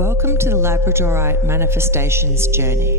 Welcome to the Labradorite Manifestations journey.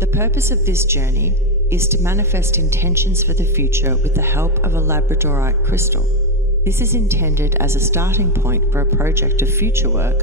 The purpose of this journey is to manifest intentions for the future with the help of a Labradorite crystal. This is intended as a starting point for a project of future work,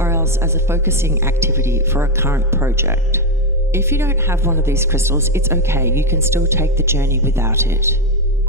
or else as a focusing activity for a current project. If you don't have one of these crystals, it's okay, you can still take the journey without it.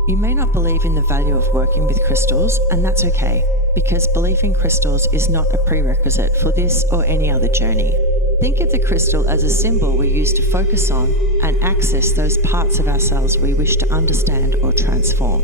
You may not believe in the value of working with crystals, and that's okay, because belief in crystals is not a prerequisite for this or any other journey. Think of the crystal as a symbol we use to focus on and access those parts of ourselves we wish to understand or transform.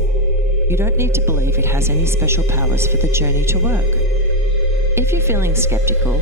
You don't need to believe it has any special powers for the journey to work. If you're feeling skeptical,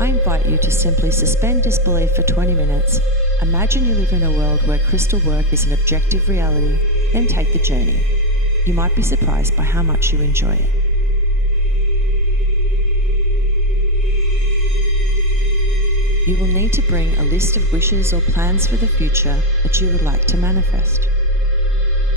I invite you to simply suspend disbelief for 20 minutes. Imagine you live in a world where crystal work is an objective reality, then take the journey. You might be surprised by how much you enjoy it. You will need to bring a list of wishes or plans for the future that you would like to manifest.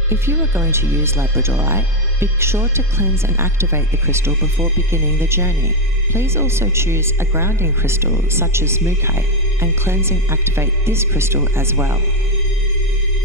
If you are going to use Labradorite, be sure to cleanse and activate the crystal before beginning the journey. Please also choose a grounding crystal such as Cmaj and cleanse and activate this crystal as well.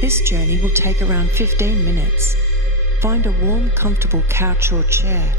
This journey will take around 15 minutes. Find a warm, comfortable couch or chair.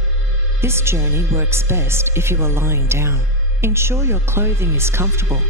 This journey works best if you are lying down. Ensure your clothing is comfortable.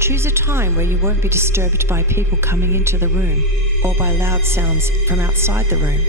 Choose a time where you won't be disturbed by people coming into the room or by loud sounds from outside the room.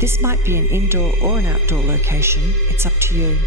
This might be an indoor or an outdoor location, it's up to you.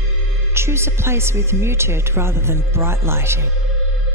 Choose a place with muted rather than bright lighting.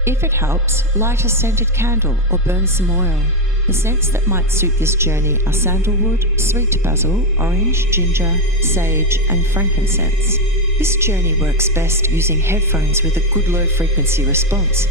If it helps, light a scented candle or burn some oil. The scents that might suit this journey are sandalwood, sweet basil, orange, ginger, sage, and frankincense. This journey works best using headphones with a good low frequency response.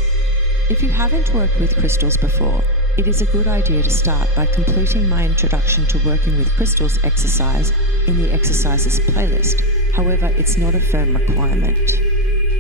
If you haven't worked with crystals before, it is a good idea to start by completing my introduction to working with crystals exercise in the exercises playlist. However, it's not a firm requirement.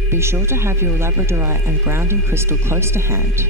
Be sure to have your Labradorite and grounding crystal close to hand.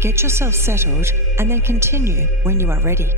Get yourself settled and then continue when you are ready.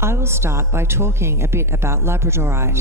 I will start by talking a bit about Labradorite.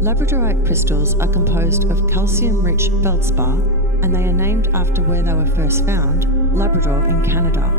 Labradorite crystals are composed of calcium-rich feldspar, and they are named after where they were first found, Labrador in Canada.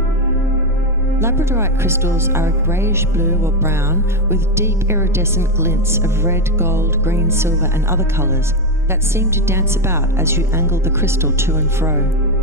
Labradorite crystals are a greyish blue or brown with deep iridescent glints of red, gold, green, silver and other colours that seem to dance about as you angle the crystal to and fro.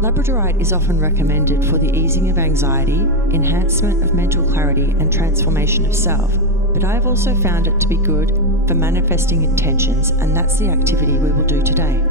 Labradorite is often recommended for the easing of anxiety, enhancement of mental clarity and transformation of self, but I have also found it to be good for manifesting intentions, and that's the activity we will do today.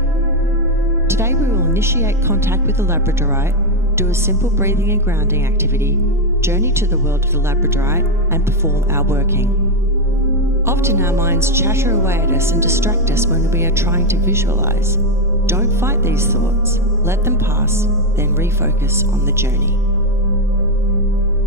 Today we will initiate contact with the Labradorite, do a simple breathing and grounding activity, journey to the world of the Labradorite and perform our working. Often our minds chatter away at us and distract us when we are trying to visualize. Don't fight these thoughts, let them pass, then refocus on the journey.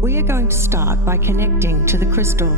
We are going to start by connecting to the crystal.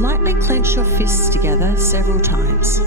Lightly clench your fists together several times.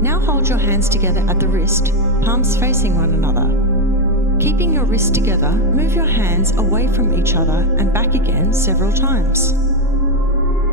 Now hold your hands together at the wrist, palms facing one another. Keeping your wrists together, move your hands away from each other and back again several times.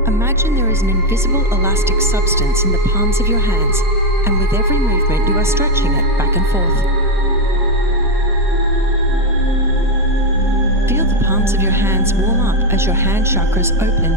Imagine there is an invisible elastic substance in the palms of your hands, and with every movement you are stretching it back and forth. Feel the palms of your hands warm up as your hand chakras open.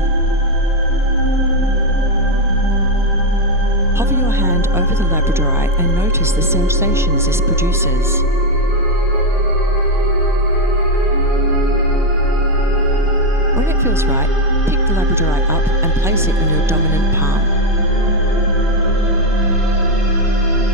Hover your hand over the Labradorite and notice the sensations this produces. When it feels right, pick the Labradorite up and place it in your dominant palm.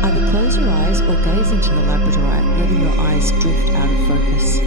Either close your eyes or gaze into the Labradorite, letting your eyes drift out of focus.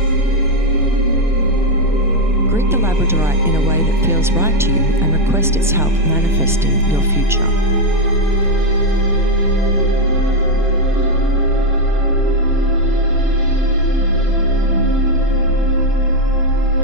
Greet the Labradorite in a way that feels right to you and request its help manifesting your future.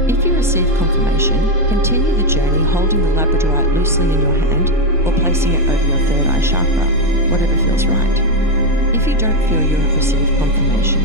If you receive confirmation, continue the journey holding the Labradorite loosely in your hand or placing it over your third eye chakra, whatever feels right. If you don't feel you have received confirmation,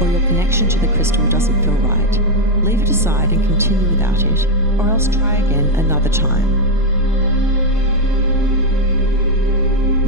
or your connection to the crystal doesn't feel right, leave it aside and continue without it, or else try again another time.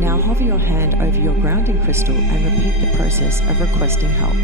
Now hover your hand over your grounding crystal and repeat the process of requesting help.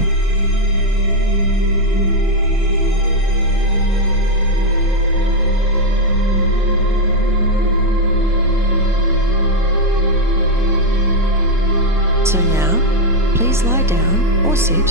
So now, please lie down or sit,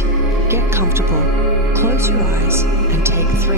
get comfortable, close your eyes and take 3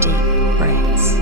deep breaths.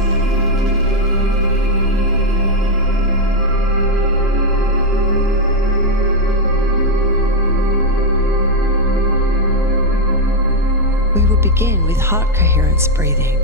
We will begin with heart coherence breathing.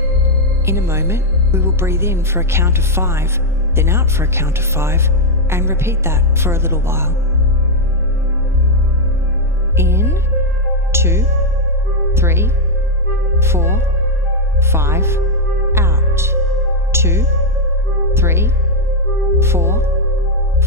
In a moment, we will breathe in for a count of 5, then out for a count of 5, and repeat that for a little while. In, 2, 3, 4, 5, out, 2, 3, 4,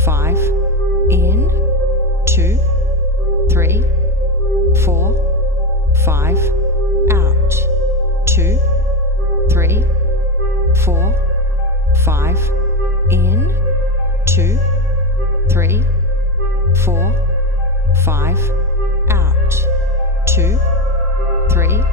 5, in, 2, 3, 4, 5, out, 2, 3, 4, 5, in, 2, 3, 4, 5, out, 2, 3,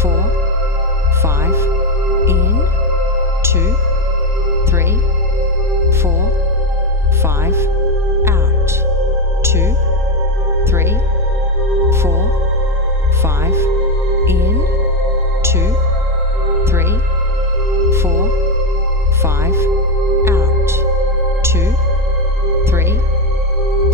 4, 5, in, 2, 3, 4, 5, out, 2, 3, 4, 5, in, 2, 3, 4, 5, out, 2, 3,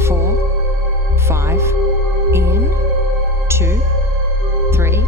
4, 5, in, 2, 3,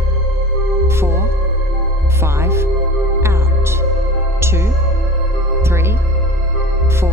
4, 5, out, 2, 3, 4,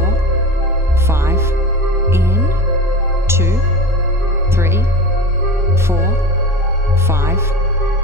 5, in, 2, 3, 4, 5,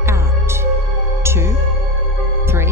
out, 2, 3,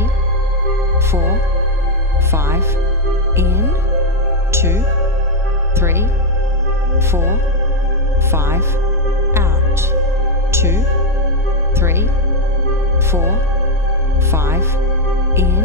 4, 5, in, 2, 3, 4, 5, out, 2, 3, 4, 5, in,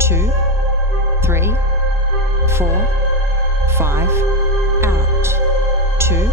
2, 3, 4, 5, out, 2,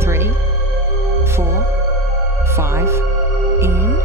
3, 4, 5, in,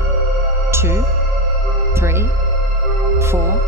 2, 3, 4,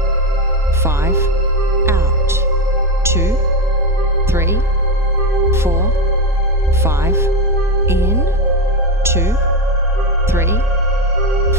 5, out, 2, 3, 4, 5, in, 2, 3,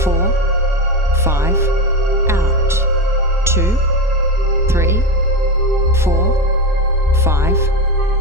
4, 5, out, 2, 3, 4, 5.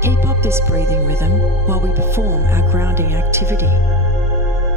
Keep up this breathing rhythm while we perform our grounding activity.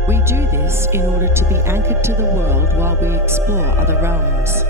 We do this in order to be anchored to the world while we explore other realms.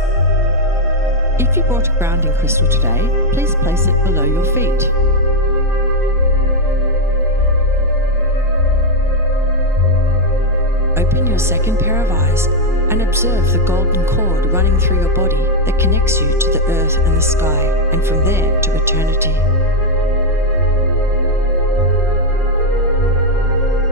If you brought a grounding crystal today, please place it below your feet. Open your second pair of eyes and observe the golden cord running through your body that connects you to the earth and the sky, and from there to eternity.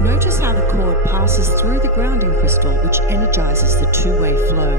Notice how the cord passes through the grounding crystal, which energizes the two-way flow.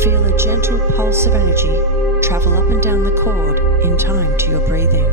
Feel a gentle pulse of energy travel up and down the cord in time to your breathing.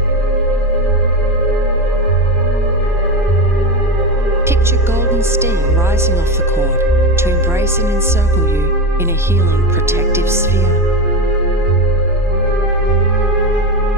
Picture golden steam rising off the cord to embrace and encircle you in a healing, protective sphere.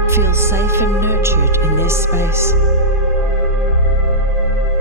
Feel safe and nurtured in this space.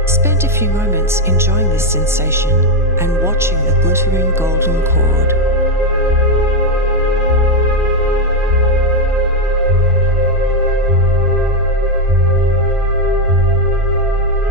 Spend a few moments enjoying this sensation and watching the glittering golden cord.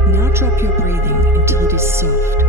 Now drop your breathing until it is soft.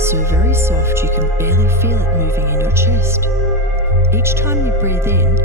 So very soft you can barely feel it moving in your chest. Each time you breathe in,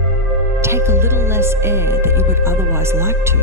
take a little less air that you would otherwise like to,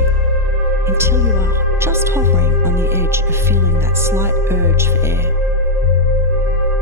until you are just hovering on the edge of feeling that slight urge for air.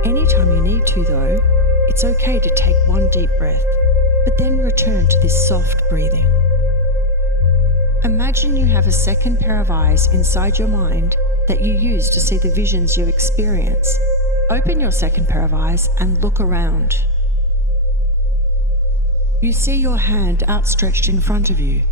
Anytime you need to, though, it's okay to take one deep breath, but then return to this soft breathing. Imagine you have a second pair of eyes inside your mind that you use to see the visions you experience. Open your second pair of eyes and look around. You see your hand outstretched in front of you,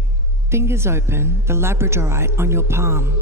fingers open, the Labradorite on your palm.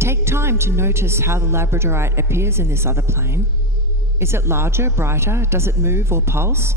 Take time to notice how the Labradorite appears in this other plane. Is it larger, brighter? Does it move or pulse?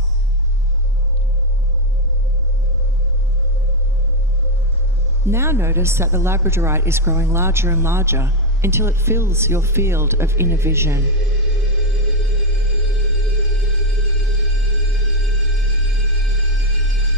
Now notice that the Labradorite is growing larger and larger until it fills your field of inner vision.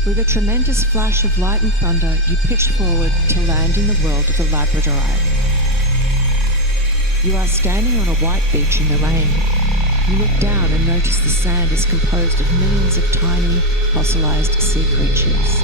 With a tremendous flash of light and thunder, you pitch forward to land in the world of the Labradorite. You are standing on a white beach in the rain. You look down and notice the sand is composed of millions of tiny, fossilized sea creatures.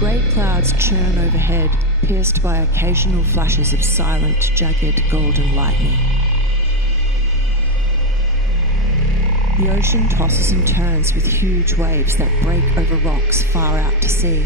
Grey clouds churn overhead, pierced by occasional flashes of silent, jagged, golden lightning. The ocean tosses and turns with huge waves that break over rocks far out to sea.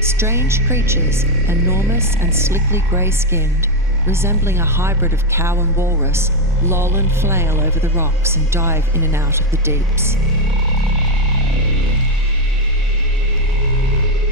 Strange creatures, enormous and slickly grey-skinned, resembling a hybrid of cow and walrus, loll and flail over the rocks and dive in and out of the deeps.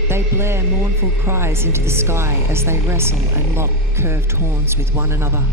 They blare mournful cries into the sky as they wrestle and lock curved horns with one another.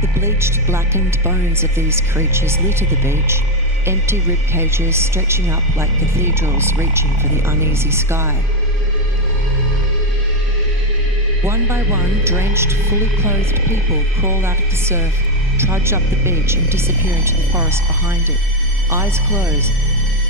The bleached, blackened bones of these creatures litter the beach, empty rib cages stretching up like cathedrals reaching for the uneasy sky. One by one, drenched, fully clothed people crawl out of the surf, trudge up the beach and disappear into the forest behind it, eyes closed,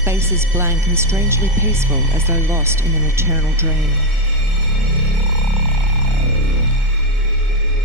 faces blank and strangely peaceful as though lost in an eternal dream.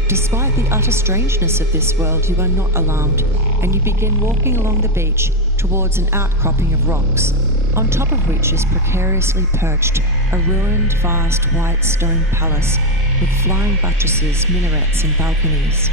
Despite the utter strangeness of this world, you are not alarmed, and you begin walking along the beach towards an outcropping of rocks, on top of which is precariously perched a ruined, vast white stone palace with flying buttresses, minarets and balconies.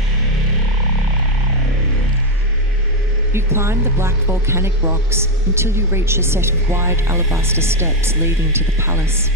You climb the black volcanic rocks until you reach a set of wide alabaster steps leading to the palace.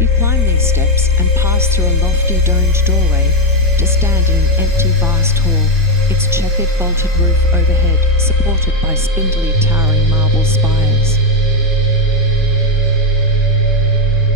You climb these steps and pass through a lofty domed doorway to stand in an empty vast hall, its checkered vaulted roof overhead supported by spindly towering marble spires.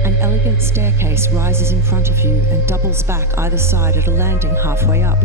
An elegant staircase rises in front of you and doubles back either side at a landing halfway up.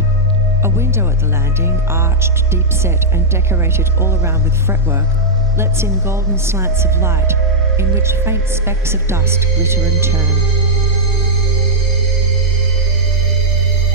A window at the landing, arched, deep-set and decorated all around with fretwork, lets in golden slants of light in which faint specks of dust glitter and turn.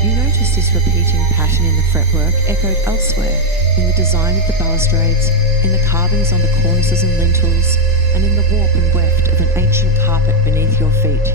You notice this repeating pattern in the fretwork echoed elsewhere, in the design of the balustrades, in the carvings on the cornices and lintels, and in the warp and weft of an ancient carpet beneath your feet.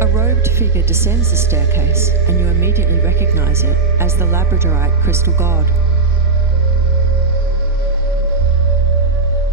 A robed figure descends the staircase, and you immediately recognize it as the Labradorite crystal god.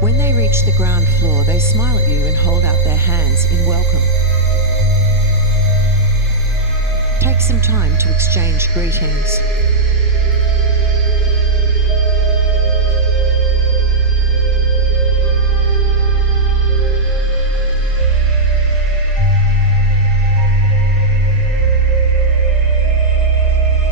When they reach the ground floor, they smile at you and hold out their hands in welcome. Take some time to exchange greetings.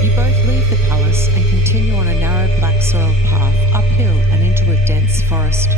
You both leave the palace and continue on a narrow black soiled path uphill and into a dense forest.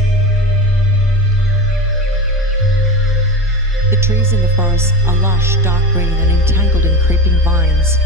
The trees in the forest are lush, dark green and entangled in creeping vines.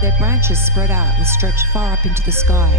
Their branches spread out and stretch far up into the sky.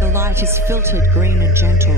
The light is filtered, green and gentle,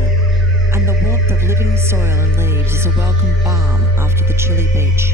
and the warmth of living soil and leaves is a welcome balm after the chilly beach.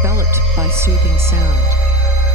enveloped by soothing sound.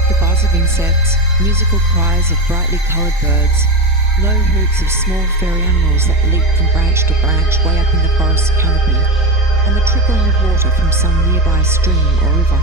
The buzz of insects, musical cries of brightly coloured birds, low hoots of small fairy animals that leap from branch to branch way up in the forest canopy, and the trickling of water from some nearby stream or river.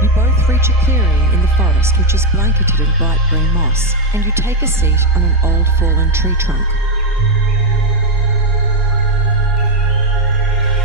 You both reach a clearing in the forest which is blanketed in bright green moss, and you take a seat on an old fallen tree trunk.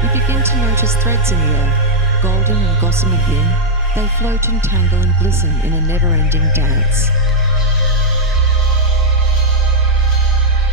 You begin to notice threads in the air, golden and gossamer thin. They float and tangle and glisten in a never-ending dance.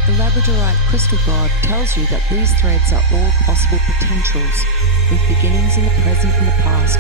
The Labradorite crystal god tells you that these threads are all possible potentials, with beginnings in the present and the past,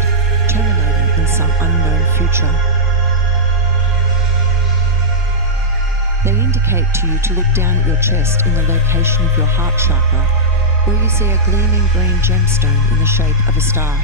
terminating in some unknown future. They indicate to you to look down at your chest in the location of your heart chakra, where you see a gleaming green gemstone in the shape of a star.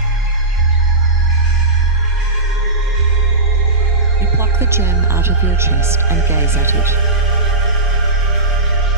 You pluck the gem out of your chest and gaze at it.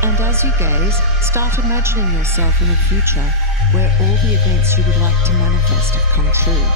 And as you gaze, start imagining yourself in a future where all the events you would like to manifest have come true.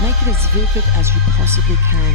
Make it as vivid as you possibly can.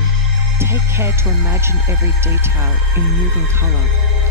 Take care to imagine every detail in moving colour.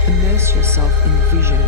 Immerse yourself in the vision.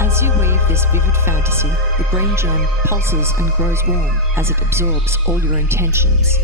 As you weave this vivid fantasy, the green gem pulses and grows warm as it absorbs all your intentions.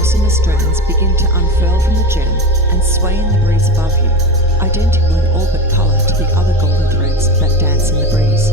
gossamer strands begin to unfurl from the gem and sway in the breeze above you, identical in all but colour to the other golden threads that dance in the breeze.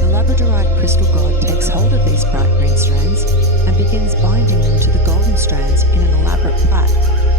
The Labradorite crystal god takes hold of these bright green strands and begins binding them to the golden strands in an elaborate plait,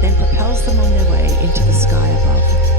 then propels them on their way into the sky above.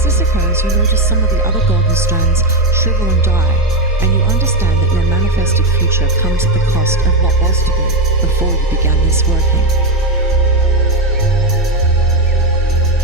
As this occurs, you notice some of the other golden strands shrivel and die, and you understand that your manifested future comes at the cost of what was to be before you began this working.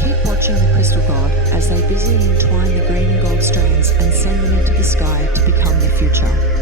Keep watching the crystal god as they busily entwine the green and gold strands and send them into the sky to become your future.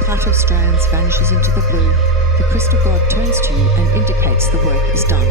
Plait of strands vanishes into the blue. The crystal god turns to you and indicates the work is done.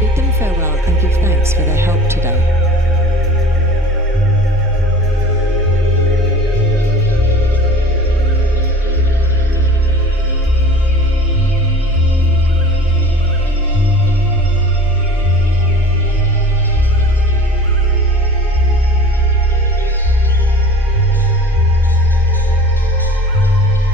Bid them farewell and give thanks for their help today.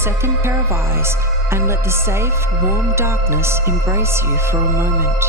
second pair of eyes and let the safe, warm darkness embrace you for a moment.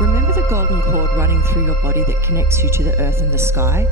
Remember the golden cord running through your body that connects you to the earth and the sky?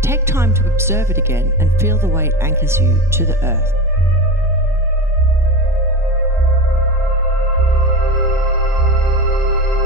Take time to observe it again and feel the way it anchors you to the earth.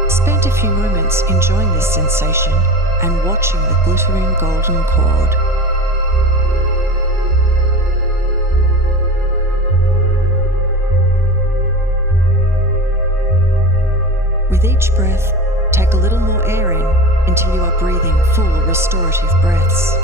Spend a few moments enjoying this sensation and watching the glittering golden cord. With each breath, take a little more air in until you are breathing full restorative breaths.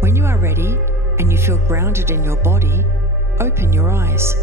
When you are ready and you feel grounded in your body, open your eyes.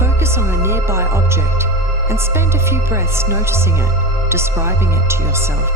Focus on a nearby object and spend a few breaths noticing it, describing it to yourself.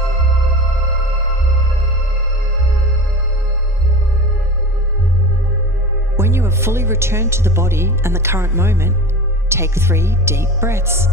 When you have fully returned to the body and the current moment, take 3 deep breaths.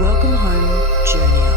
Welcome home, journeyer.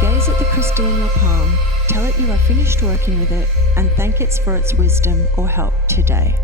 Gaze at the crystal in your palm, tell it you are finished working with it, and thank it for its wisdom or help today.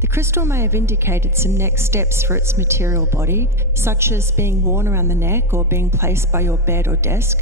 The crystal may have indicated some next steps for its material body, such as being worn around the neck or being placed by your bed or desk.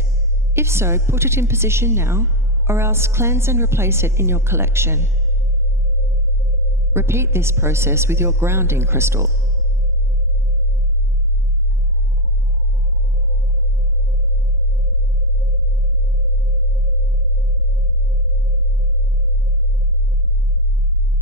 If so, put it in position now, or else cleanse and replace it in your collection. Repeat this process with your grounding crystal.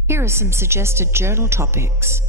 Here are some suggested journal topics.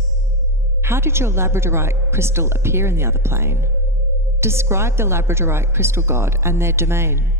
How did your Labradorite crystal appear in the other plane? Describe the Labradorite crystal god and their domain.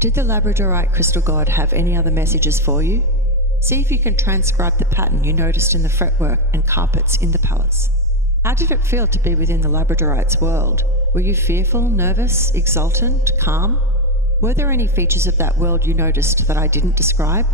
Did the Labradorite crystal god have any other messages for you? See if you can transcribe the pattern you noticed in the fretwork and carpets in the palace. How did it feel to be within the Labradorite's world? Were you fearful, nervous, exultant, calm? Were there any features of that world you noticed that I didn't describe?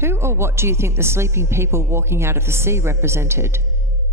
Who or what do you think the sleeping people walking out of the sea represented?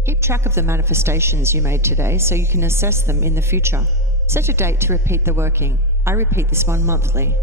Keep track of the manifestations you made today so you can assess them in the future. Set a date to repeat the working. I repeat this one monthly.